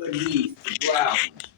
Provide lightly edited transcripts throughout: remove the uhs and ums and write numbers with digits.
beneath the ground.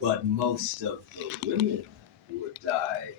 But most of the women would die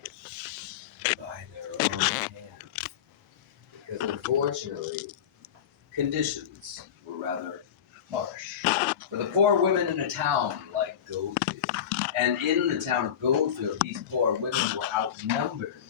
by their own hand. Because unfortunately, conditions were rather harsh. For the poor women in a town like Goldfield, and in the town of Goldfield, these poor women were outnumbered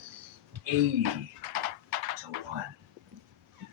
80 to 1.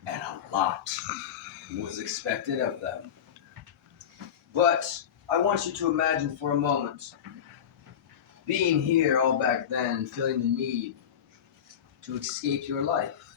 And a lot was expected of them. But I want you to imagine for a moment being here all back then, feeling the need to escape your life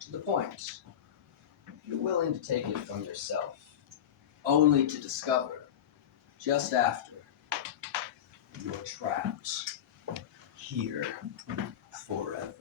to the point you're willing to take it from yourself, only to discover just after you're trapped here forever.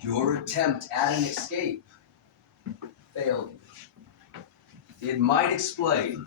Your attempt at an escape failed you. It might explain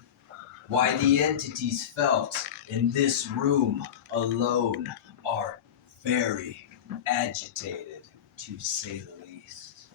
why the entities felt in this room alone are very agitated, to say the least.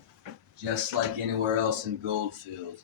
Just like anywhere else in Goldfield,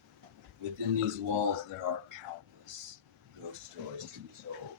within these walls there are countless ghost stories to be told.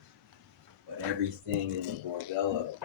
But everything in the bordello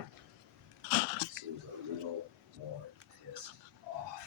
seems a little more pissed off.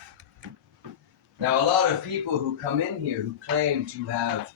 Now, a lot of people who come in here who claim to have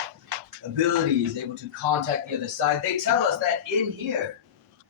abilities, able to contact the other side, they tell us that in here,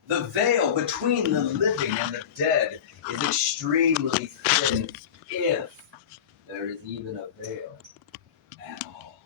the veil between the living and the dead is extremely thin, if there is even a veil at all.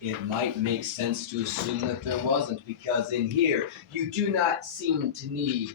It might make sense to assume that there wasn't, because in here, you do not seem to need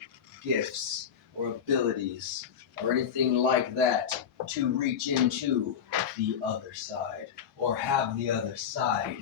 gifts or abilities or anything like that to reach into the other side or have the other side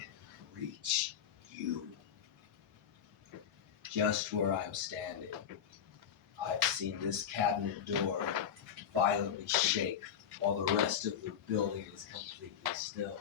reach you. Just where I'm standing, I've seen this cabinet door violently shake while the rest of the building is completely still.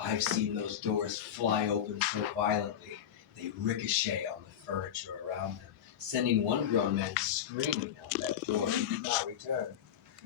I've seen those doors fly open so violently they ricochet on the furniture around them, sending one grown man screaming out that door. He did not return.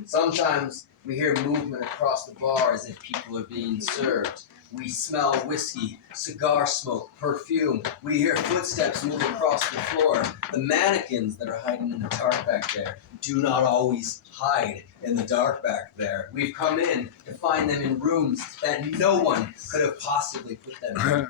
Sometimes we hear movement across the bar as if people are being served. We smell whiskey, cigar smoke, perfume. We hear footsteps move across the floor. The mannequins that are hiding in the dark back there do not always hide in the dark back there. We've come in to find them in rooms that no one could have possibly put them in.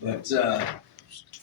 But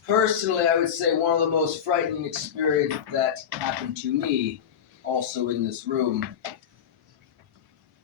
personally, I would say one of the most frightening experiences that happened to me, also in this room,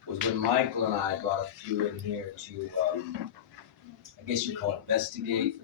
was when Michael and I brought a few in here to, I guess you'd call it investigate,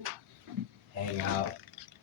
hang out.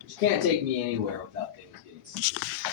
But you can't take me anywhere without things getting serious.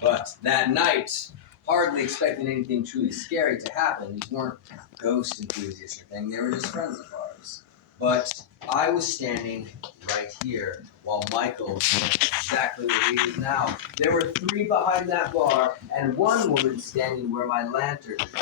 But that night, hardly expecting anything truly scary to happen, these weren't ghost enthusiasts or anything, they were just friends of ours. But I was standing right here while Michael was exactly where he is now. There were 3 behind that bar and one woman standing where my lantern is,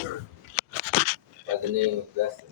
by the name of Bethany.